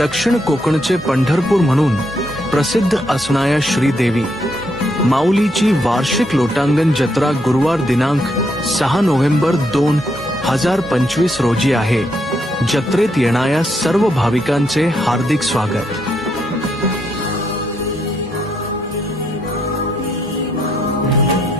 दक्षिण कोकणचे पंढरपूर म्हणून प्रसिद्ध असणाऱ्या श्रीदेवी माऊलीची वार्षिक लोटांगण जत्रा गुरुवार दिनांक 6 नोव्हेंबर 2025 रोजी आहे. जत्रेत येणाऱ्या सर्व भाविकांचे हार्दिक स्वागत.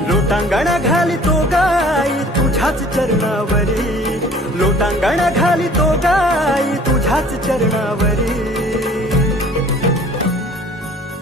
लोटांगण घालितो गाई तुझ्याच चरणावरी, लोटांगण घालितो गाई तुझ्याच चरणावरी.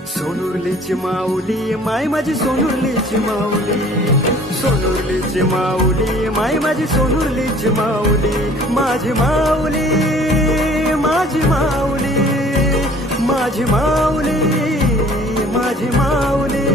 सोनुर्लीची माऊली माय माझी सोनुर्लीची माऊली, सोनुर्लीची माऊली माय माझी सोनुर्लीची माऊली. माझी माऊली माझी माऊली माझी माऊली माझी माऊली.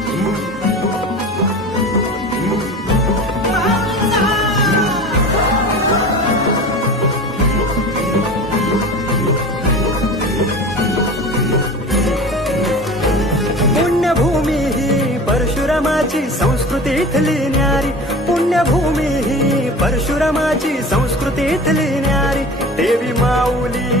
परशुरामाची संस्कृतीतली न्यारी, पुण्यभूमी ही परशुरामाची संस्कृतीतली न्यारी. देवी माऊली